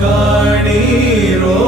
காணீரோ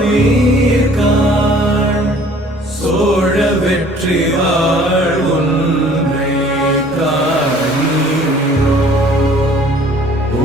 நீர்காண் சோழ வெற்றி ஆள் ஒன்றை காணீரோ ஓ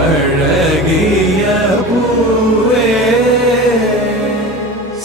அழகிய பூவே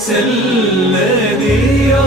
செல்லதியோ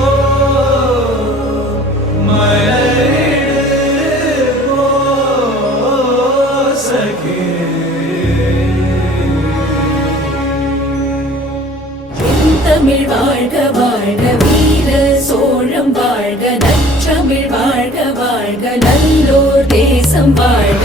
தமிழ் வாழ்க வாழ்க வீர சோழம் வாழ்க நற்றமிழ் வாழ்க வாழ்க நல்லோர் தேசம் வாழ்க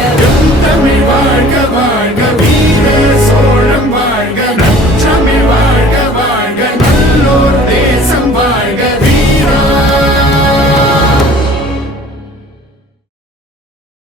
தமிழ் வாழ்க வாழ்க